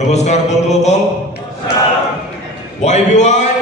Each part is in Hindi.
নমস্কার বন্ধুসকল, YBY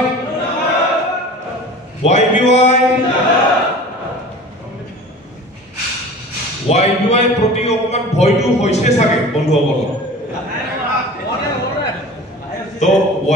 প্ৰতি অকমান ভয়টো হৈছে চাগে বন্ধুসকল। তো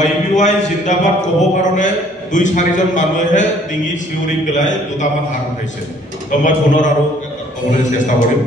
YBY জিন্দাবাদ ক'ব কাৰণে 2-4জন মানুহে ডিঙি চিঞৰি পেলাই দুটামান হাত উঠাইছে। তো মই পুনৰ আৰু ক'বলৈ চেষ্টা কৰিম।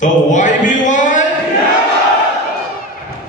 तो YBY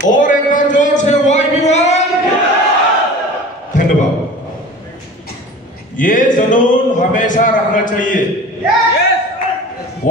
और एक बार जोर से YBY। धन्यवाद। ये जुनून हमेशा रहना चाहिए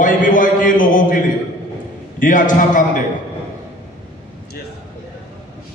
YBY के लोगों के लिए। ये अच्छा काम देगा।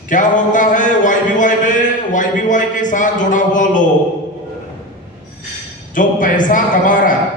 क्या होता है YBY में, YBY के साथ जुड़ा हुआ लोग जो पैसा कमा रहा है,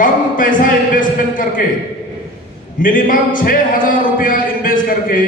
कम पैसा इन्वेस्टमेंट करके मिनिमम 6,000 रुपया इन्वेस्ट करके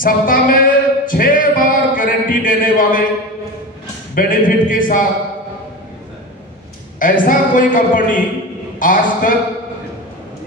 सप्ताह में 6 बार गारंटी देने वाले बेनिफिट के साथ ऐसा कोई कंपनी आज तक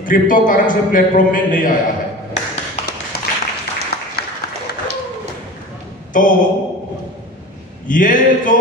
क्रिप्टो करेंसी प्लेटफॉर्म में नहीं आया है। तो ये जो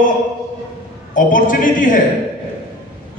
अपॉर्चुनिटी है,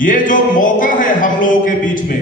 ये जो मौका है हम लोगों के बीच में,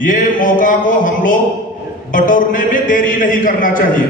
ये मौका को हम लोग बटोरने में देरी नहीं करना चाहिए।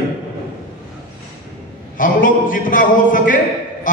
हम लोग जितना हो सके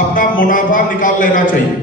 अपना मुनाफा निकाल लेना चाहिए।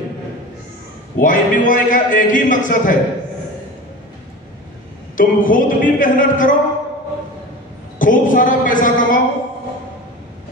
YBY का एक ही मकसद है, तुम खुद भी मेहनत करो, खूब सारा पैसा कमाओ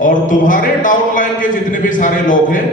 और तुम्हारे डाउनलाइन के जितने भी सारे लोग हैं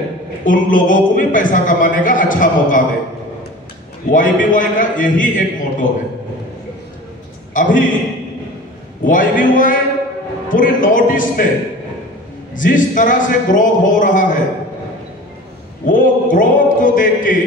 उन लोगों को भी पैसा कमाने का अच्छा मौका दे। YBY का यही एक मोटो है। अभी YBY पूरे नॉर्थ ईस्ट में जिस तरह से ग्रोथ हो रहा है, वो ग्रोथ को देख के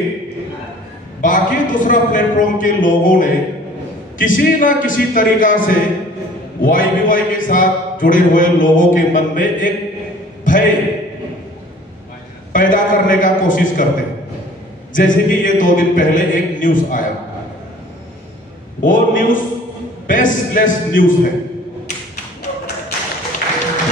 बाकी दूसरा प्लेटफॉर्म के लोगों ने किसी ना किसी तरीका से YBY के साथ जुड़े हुए लोगों के मन में एक भय पैदा करने का कोशिश करते हैं। जैसे कि ये 2 दिन पहले एक न्यूज आया, वो न्यूज बेसलेस न्यूज है।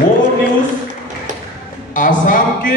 वो न्यूज आसाम के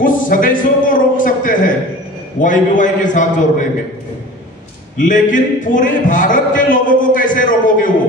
कुछ सदस्यों को रोक सकते हैं YBY के साथ जोड़ने में, लेकिन पूरे भारत के लोगों को कैसे रोकोगे? वो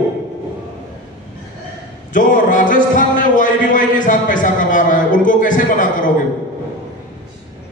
जो राजस्थान में YBY के साथ पैसा कमा रहा है उनको कैसे मना करोगे?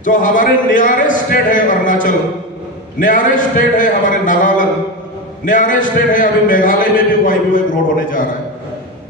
जो हमारे नियरेस्ट स्टेट है अरुणाचल, नियरेस्ट स्टेट है हमारे नागालैंड, नियरेस्ट स्टेट है अभी मेघालय में भी YBY ग्रोथ होने जा रहा है।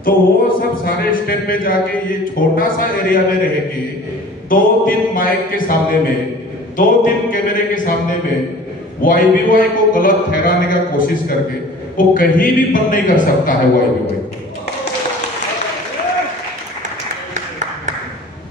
तो वो सब सारे स्टेट में जाके ये छोटा सा एरिया में रह के 2-3 माइक के सामने में, 2-3 कैमरे के सामने में YBY को गलत ठहराने का कोशिश करके वो कहीं भी बंद नहीं कर सकता है YBY।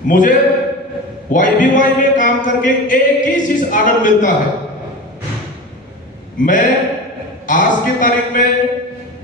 मुझे YBY में काम करके एक ही चीज आनंद मिलता है। मैं आज की तारीख में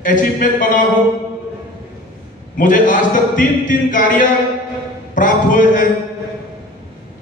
अचीवमेंट बना हूं, मुझे आज तक 3 गाड़ियां प्राप्त हुए हैं,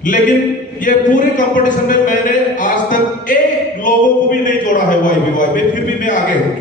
लेकिन ये पूरे कंपटीशन में मैंने आज तक एक लोगों को भी नहीं जोड़ा है YBY में, फिर भी मैं आगे हूं।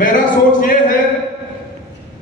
मेरा सोच ये है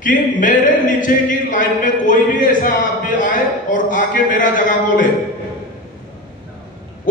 कि मेरे नीचे की लाइन में कोई भी ऐसा आदमी आए और आके मेरा जगह को ले,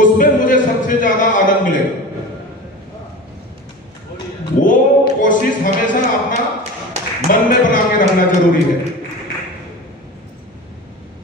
उसमें मुझे सबसे ज्यादा आनंद मिलेगा। वो कोशिश हमेशा अपना मन में बना के रखना जरूरी है।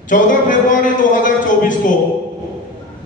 14 फरवरी 2024 को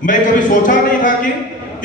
मैं कभी सोचा नहीं था कि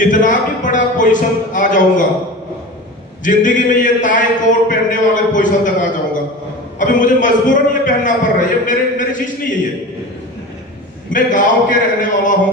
इतना भी बड़ा पोजीशन आ जाऊंगा, जिंदगी में ये टाई कोट पहनने वाले पोजीशन तक आ जाऊंगा। अभी मुझे मजबूरन ये पहनना पड़ रहा है, ये मेरी चीज नहीं है ये। मैं गांव के रहने वाला हूं,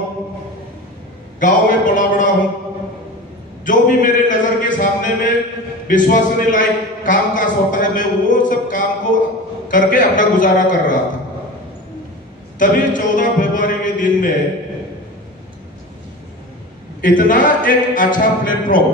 गांव में पला बड़ा हूं। जो भी मेरे नजर के सामने में विश्वसनीय लायक काम काज होता है, मैं वो सब काम को करके अपना गुजारा कर रहा था। तभी 14 फरवरी के दिन में इतना एक अच्छा प्लेटफॉर्म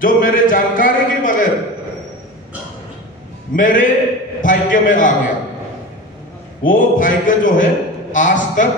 जो मेरे जानकारी के बगैर मेरे भाग्य में आ गया, वो भाग्य जो है आज तक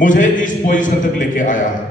मुझे इस पोजीशन तक लेके आया है।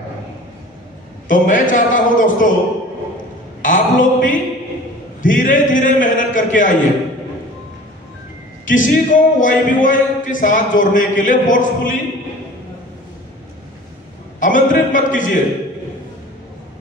तो मैं चाहता हूं दोस्तों, आप लोग भी धीरे धीरे मेहनत करके आइए। किसी को YBY के साथ जोड़ने के लिए फोर्सफुली आमंत्रित मत कीजिए।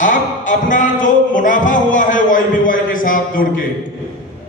आप अपना जो मुनाफा हुआ है YBY के साथ जुड़ के,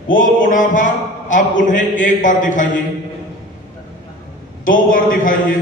वो मुनाफा आप उन्हें एक बार दिखाइए, 2 बार दिखाइए।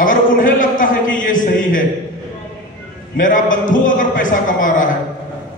अगर उन्हें लगता है कि ये सही है, मेरा बंधु अगर पैसा कमा रहा है,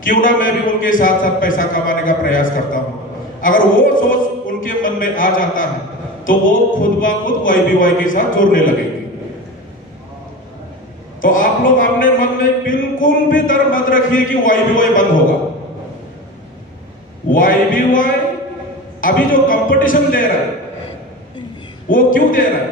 क्यों ना मैं भी उनके साथ साथ पैसा कमाने का प्रयास करता हूं। अगर वो सोच उनके मन में आ जाता है तो वो खुद ब खुद YBY के साथ जुड़ने लगेंगे। तो आप लोग अपने मन में बिल्कुल भी डर मत रखिए कि YBY बंद होगा। YBY अभी जो कंपटीशन दे रहा है, वो क्यों दे रहा है?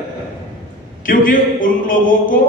क्योंकि उन लोगों को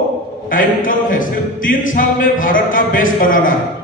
टाइम कम है, सिर्फ 3 साल में भारत का बेस बनाना है।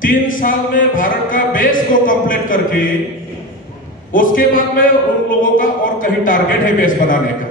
3 साल में भारत का बेस को कंप्लीट करके उसके बाद में उन लोगों का और कहीं टारगेट है बेस बनाने का,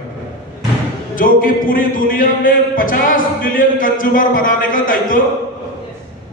जो कि पूरी दुनिया में 50 मिलियन कंज्यूमर बनाने का दायित्व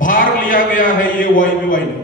भार लिया गया है ये YBY ने।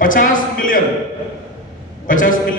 50 million 500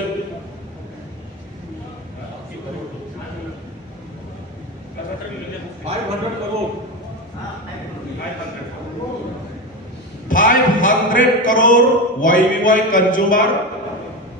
crore YBY consumer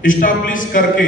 establish करके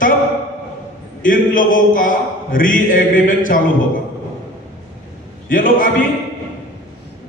तब इन लोगों का री एग्रीमेंट चालू होगा। ये लोग अभी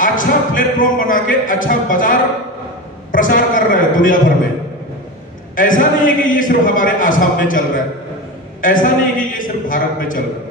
अच्छा प्लेटफॉर्म बना के अच्छा बाजार प्रसार कर रहे हैं दुनिया भर में। ऐसा नहीं है कि ये सिर्फ हमारे आसाम में चल रहा है, ऐसा नहीं है कि ये सिर्फ भारत में चल रहा है।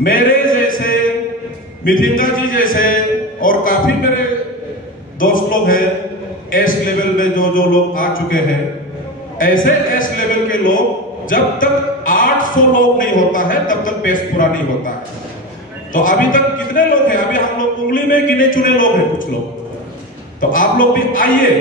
मेरे जैसे, मिथिंदा जी जैसे और काफी मेरे दोस्त लोग हैं एस लेवल में, जो लोग आ चुके हैं, ऐसे एस लेवल के लोग जब तक 800 लोग नहीं होता है तब तक बेस पूरा नहीं होता है। तो अभी तक कितने लोग हैं? अभी हम लोग उंगली में गिने चुने लोग हैं कुछ लोग। तो आप लोग भी आइए,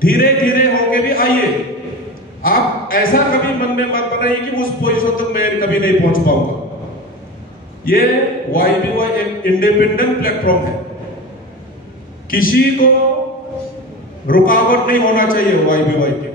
धीरे धीरे होके भी आइए। आप ऐसा कभी मन में मत बनाइए कि उस पोजीशन तक मैं कभी नहीं पहुंच पाऊंगा। ये YBY एक इंडिपेंडेंट प्लेटफॉर्म है, किसी को रुकावट नहीं होना चाहिए YBY के लिए।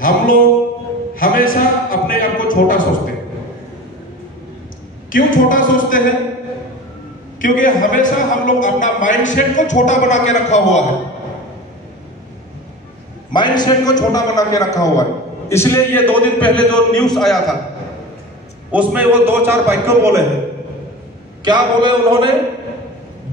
हम लोग हमेशा अपने आप को छोटा सोचते हैं। क्यों छोटा सोचते हैं? क्योंकि हमेशा हम लोग अपना माइंडसेट को छोटा बना के रखा हुआ है। माइंडसेट को छोटा बना के रखा हुआ है। इसलिए ये 2 दिन पहले जो न्यूज आया था उसमें वो 2-4 वाक्य बोले हैं। क्या बोले उन्होंने?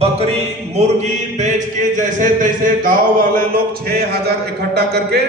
बकरी मुर्गी बेच के जैसे तैसे गांव वाले लोग 6000 इकट्ठा करके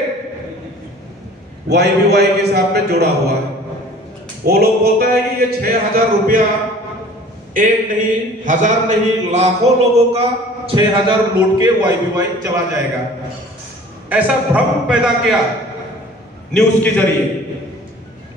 YBY के साथ में जुड़ा हुआ है। वो लोग बोलते हैं कि ये 6000 रुपया एक नहीं, 1000 नहीं, लाखों लोगों का 6000 लूट के YBY चला जाएगा। ऐसा भ्रम पैदा किया न्यूज के जरिए।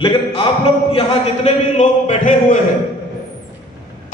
लेकिन आप लोग यहां जितने भी लोग बैठे हुए हैं,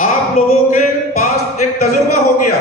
आप लोगों के पास एक तजुर्बा हो गया।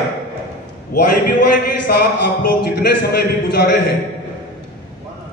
YBY के साथ आप लोग जितने समय भी गुजारे हैं,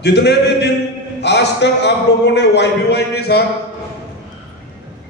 जितने भी दिन आज तक आप लोगों ने YBY के साथ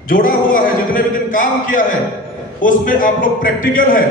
जोड़ा हुआ है, जितने भी दिन काम किया है, उसमें आप लोग प्रैक्टिकल है।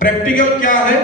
प्रैक्टिकल क्या है?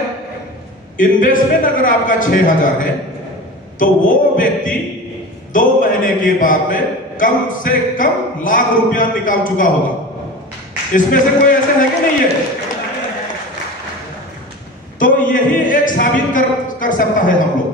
इन्वेस्टमेंट अगर आपका 6000 है तो वो व्यक्ति 2 महीने के बाद में कम से कम लाख रुपया निकाल चुका होगा। इसमें से कोई ऐसे है कि नहीं है? तो यही एक साबित कर सकता है हम लोग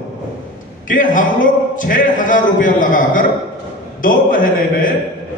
कि हम लोग 6000 रुपया लगाकर 2 महीने में,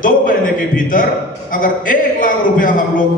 2 महीने के भीतर अगर 1 लाख रुपया हम लोग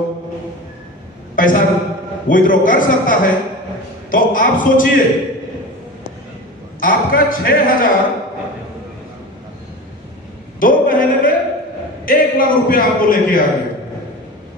पैसा विड्रॉ कर सकता है, तो आप सोचिए आपका 6000 2 महीने में 1 लाख रुपया आपको लेके आ गया।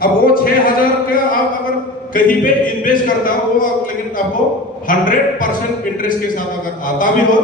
अब वो 6000 का आप अगर कहीं पे इन्वेस्ट करता हो, लेकिन आपको 100% इंटरेस्ट के साथ अगर आता भी हो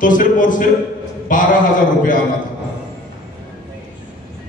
तो सिर्फ और सिर्फ 12000 रुपया आना था।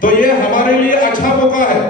तो ये हमारे लिए अच्छा मौका है।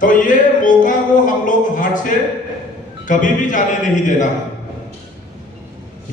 तो ये मौका को हम लोग हाथ से कभी भी जाने नहीं देना है।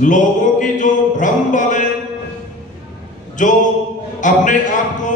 लोगों की जो भ्रम वाले, जो अपने आप को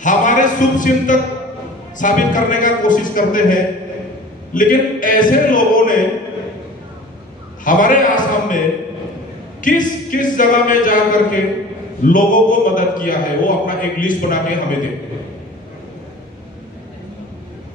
हमारे शुभ चिंतक साबित करने का कोशिश करते हैं, लेकिन ऐसे लोगों ने हमारे आसाम में किस किस जगह में जा करके लोगों को मदद किया है, वो अपना एक लिस्ट बना के हमें दे।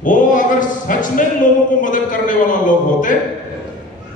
वो अगर सच में लोगों को मदद करने वाला लोग होते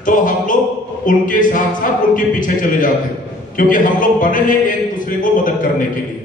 तो हम लोग उनके साथ साथ उनके पीछे चले जाते, क्योंकि हम लोग बने हैं एक दूसरे को मदद करने के लिए।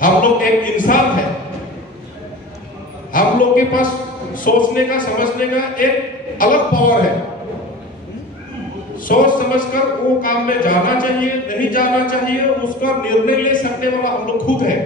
हम लोग एक इंसान है, हम लोग के पास सोचने का समझने का एक अलग पावर है। सोच समझकर वो काम में जाना चाहिए नहीं जाना चाहिए उसका निर्णय ले सकने वाला हम लोग खुद है।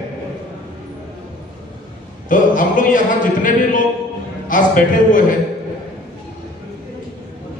तो हम लोग यहाँ जितने भी लोग आज बैठे हुए हैं,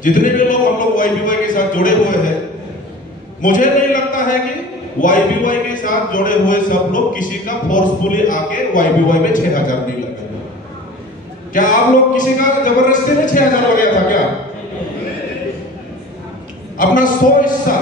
जितने भी लोग हम लोग YBY के साथ जुड़े हुए हैं, मुझे नहीं लगता है कि YBY के साथ जुड़े हुए सब लोग किसी का फोर्सफुली आके YBY में 6000 नहीं लगे। क्या आप लोग किसी का जबरदस्ती में 6000 लगा था क्या? अपना 100 हिस्सा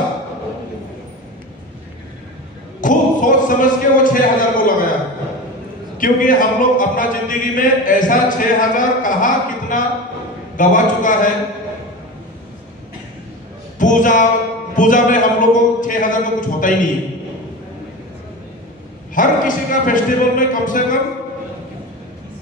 खूब सोच समझ के वो 6000 को लगाया, क्योंकि हम लोग अपना जिंदगी में ऐसा 6000 कहाँ कितना गवा चुका है। पूजा में हम लोग को 6000 को कुछ होता ही नहीं है। हर किसी का फेस्टिवल में कम से कम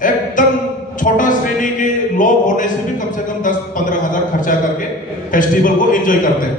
एकदम छोटा श्रेणी के लोग होने से भी कम से कम 10-15 हजार खर्चा करके फेस्टिवल को एंजॉय करते हैं।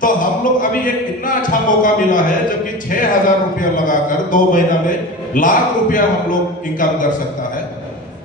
तो हम लोग अभी एक इतना अच्छा मौका मिला है, जबकि 6000 रुपया लगाकर 2 महीना में लाख रुपया हम लोग इनकम कर सकता है।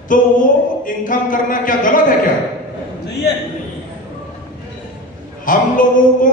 तो वो इनकम करना क्या गलत है? क्या नहीं है? हम लोगों को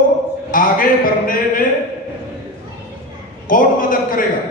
आगे बढ़ने में कौन मदद करेगा?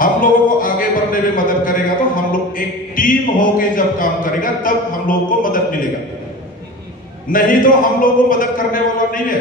हम लोगों को आगे बढ़ने में मदद करेगा तो हम लोग एक टीम होके जब काम करेगा तब हम लोगों को मदद मिलेगा, नहीं तो हम लोगों को मदद करने वाला नहीं है।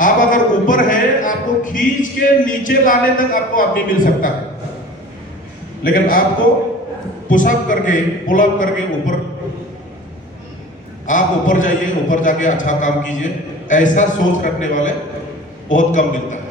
आप अगर ऊपर है, आपको खींच के नीचे लाने तक आपको आदमी मिल सकता है, लेकिन आपको पुशअप करके पुलअप करके आप ऊपर जाइए, ऊपर जाके अच्छा काम कीजिए, ऐसा सोच रखने वाले बहुत कम मिलता है।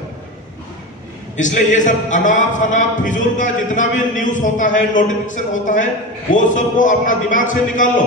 इसलिए ये सब अनाप शनाप फिजूल का जितना भी न्यूज होता है, नोटिफिकेशन होता है, वो सबको अपना दिमाग से निकाल लो।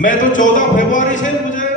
मैं तो 14 फरवरी से मुझे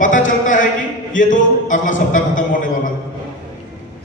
पता चलता है कि ये तो अगला सप्ताह खत्म होने वाला है।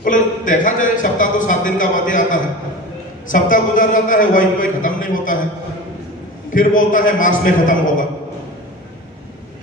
बोले देखा जाए, सप्ताह तो 7 दिन का बाद ही आता है। सप्ताह गुजर जाता है, YBY खत्म नहीं होता है, फिर बोलता है मार्च में खत्म होगा,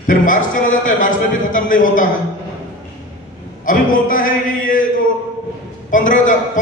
फिर मार्च चला जाता है, मार्च में भी खत्म नहीं होता है। अभी बोलता है कि ये तो 15 अगस्त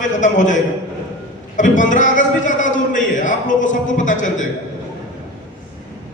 में खत्म हो जाएगा। अभी 15 अगस्त भी ज्यादा दूर नहीं है, आप लोगों को सबको पता चल जाएगा।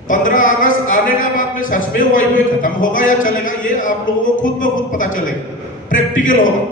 15 अगस्त आने के बाद में सच में YBY खत्म होगा या चलेगा, ये आप लोगों को खुद ब खुद पता चलेगा, प्रैक्टिकल होगा।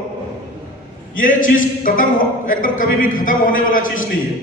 ये चीज खत्म हो एकदम कभी भी खत्म होने वाला चीज नहीं है।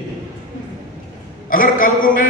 अगर कल को मैं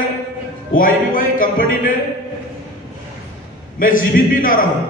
YBY कंपनी में मैं जीवित भी ना रहूं,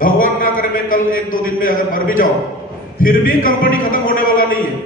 भगवान ना करे मैं कल 1-2 दिन में अगर मर भी जाऊं, फिर भी कंपनी खत्म होने वाला नहीं है,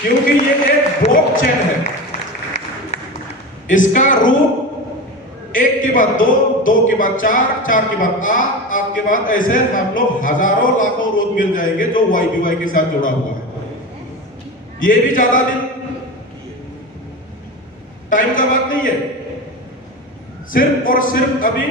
क्योंकि ये एक ब्लॉकचेन है। इसका रूप 1 के बाद 2, 2 के बाद 4, 4 के बाद आप के बाद ऐसे हम लोग हजारों लाखों रोज मिल जाएंगे जो YBY के साथ जुड़ा हुआ है। ये भी ज्यादा दिन टाइम का बात नहीं है, सिर्फ और सिर्फ अभी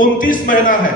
29 महीना है।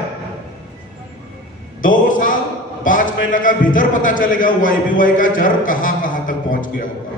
2 साल 5 महीना का भीतर पता चलेगा YBY का जड़ कहां तक पहुंच गया होगा।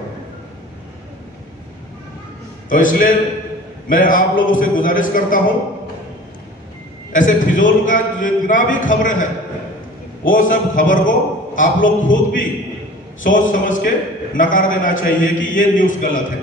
तो इसलिए मैं आप लोगों से गुजारिश करता हूं, ऐसे फिजूल का जितना भी खबर है वो सब खबर को आप लोग खुद भी सोच समझ के नकार देना चाहिए कि ये न्यूज गलत है।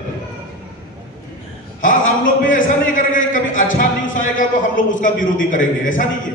हाँ, हम लोग भी ऐसा नहीं करेंगे, कभी अच्छा न्यूज आएगा तो हम लोग उसका विरोधी करेंगे, ऐसा नहीं है।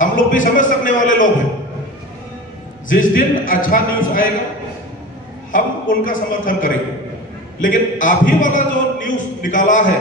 हम लोग भी समझ सकने वाले लोग हैं। जिस दिन अच्छा न्यूज आएगा हम उनका समर्थन करेंगे, लेकिन अभी वाला जो न्यूज निकाला है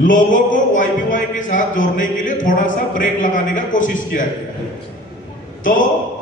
लोगों को YBY के साथ जोड़ने के लिए थोड़ा सा ब्रेक लगाने का कोशिश किया गया, तो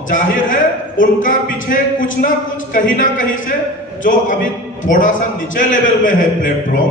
जाहिर है उनका पीछे कुछ ना कुछ कहीं ना कहीं से जो अभी थोड़ा सा नीचे लेवल में है प्लेटफॉर्म,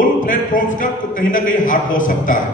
उन प्लेटफॉर्म्स का कहीं ना कहीं हाथ हो सकता है।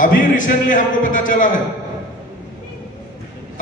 अभी रिसेंटली हमको पता चला है,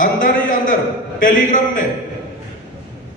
अंदर ही अंदर टेलीग्राम में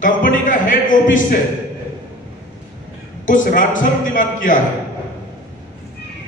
कंपनी का हेड ऑफिस से कुछ रैंसम डिमांड किया है।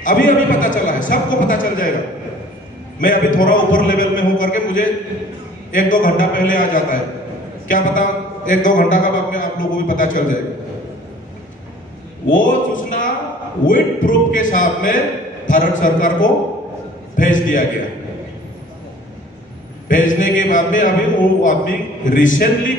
अभी अभी पता चला है, सबको पता चल जाएगा। मैं अभी थोड़ा ऊपर लेवल में हूं करके मुझे 1-2 घंटा पहले आ जाता है, क्या पता 1-2 घंटा का वक्त में आप लोगों को भी पता चल जाएगा। वो सूचना विद प्रूफ के साथ में भारत सरकार को भेज दिया गया। भेजने के बाद में अभी वो आदमी रिसेंटली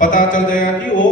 पता चल जाएगा कि वो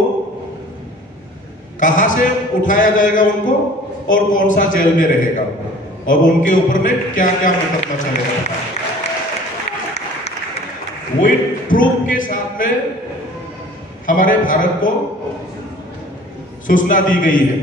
कहां से उठाया जाएगा उनको और कौन सा जेल में रहेगा और उनके ऊपर में क्या क्या मुकदमा चलेगा। विद प्रूफ के साथ में हमारे भारत को सूचना दी गई है।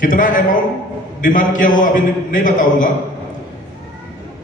कितना अमाउंट डिमांड किया वो अभी नहीं बताऊंगा।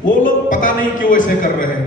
वो लोग पता नहीं क्यों ऐसे कर रहे हैं।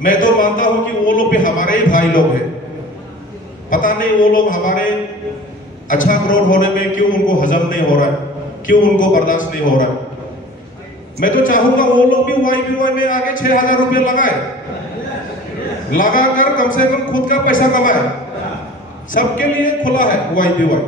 मैं तो मानता हूं कि वो लोग भी हमारे ही भाई लोग हैं। पता नहीं वो लोग हमारे अच्छा ग्रोथ होने में क्यों उनको हजम नहीं हो रहा है, क्यों उनको बर्दाश्त नहीं हो रहा है। मैं तो चाहूंगा वो लोग भी YBY में आगे 6,000 रुपये लगाए, लगाकर कम से कम खुद का पैसा कमाए। सबके लिए खुला है YBY।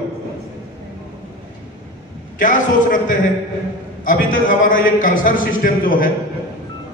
क्या सोच रखते हैं? अभी तक हमारा ये कंसर्न सिस्टम जो है,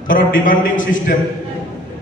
थोड़ा डिमांडिंग सिस्टम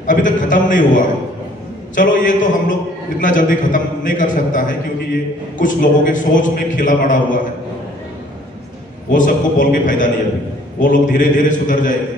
अभी तक खत्म नहीं हुआ है। चलो ये तो हम लोग इतना जल्दी खत्म नहीं कर सकता है, क्योंकि ये कुछ लोगों के सोच में खिला पड़ा हुआ है। वो सबको बोल के फायदा नहीं है। वो लोग धीरे धीरे सुधर जाएंगे।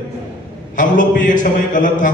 हम लोग भी एक समय गलत था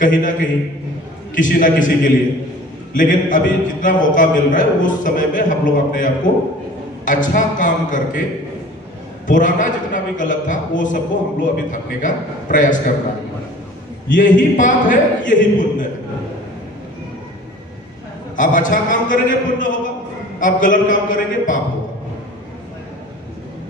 कहीं ना कहीं, किसी ना किसी के लिए, लेकिन अभी जितना मौका मिल रहा है उस समय में हम लोग अपने आप को अच्छा काम करके पुराना जितना भी गलत था वो सबको हम लोग अभी ढकने का प्रयास करना है। यही पाप है, यही पुण्य है। आप अच्छा काम करेंगे पुण्य होगा, आप गलत काम करेंगे पाप होगा।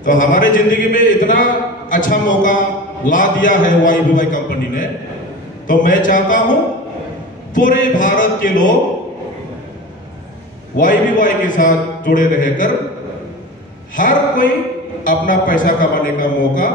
तो हमारे जिंदगी में इतना अच्छा मौका ला दिया है YBY कंपनी ने, तो मैं चाहता हूं पूरे भारत के लोग YBY के साथ जुड़े रहकर हर कोई अपना पैसा कमाने का मौका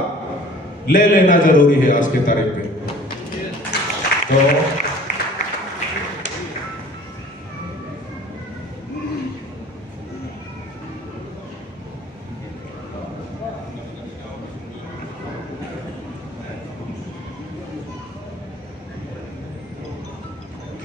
ले लेना जरूरी है आज के तारीख पे। तो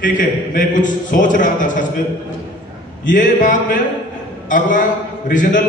ठीक है, मैं कुछ सोच रहा था सच में। ये बात मैं अगला रीजनल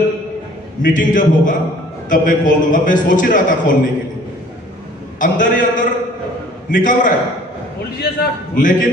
मीटिंग जब होगा तब मैं खोल दूंगा। मैं सोच ही रहा था खोलने के लिए, अंदर ही अंदर निकल रहा है, लेकिन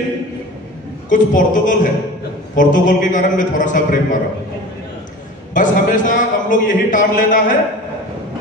कुछ प्रोटोकॉल है, प्रोटोकॉल के कारण मैं थोड़ा सा ब्रेक मारा। बस हमेशा हम लोग यही टाल लेना है,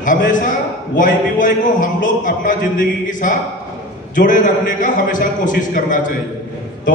हमेशा YBY को हम लोग अपना जिंदगी के साथ जोड़े रखने का हमेशा कोशिश करना चाहिए। तो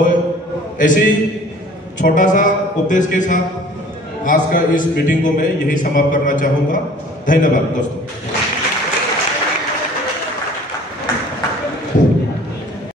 ऐसी छोटा सा उपदेश के साथ आज का इस मीटिंग को मैं यही समाप्त करना चाहूंगा। धन्यवाद दोस्तों।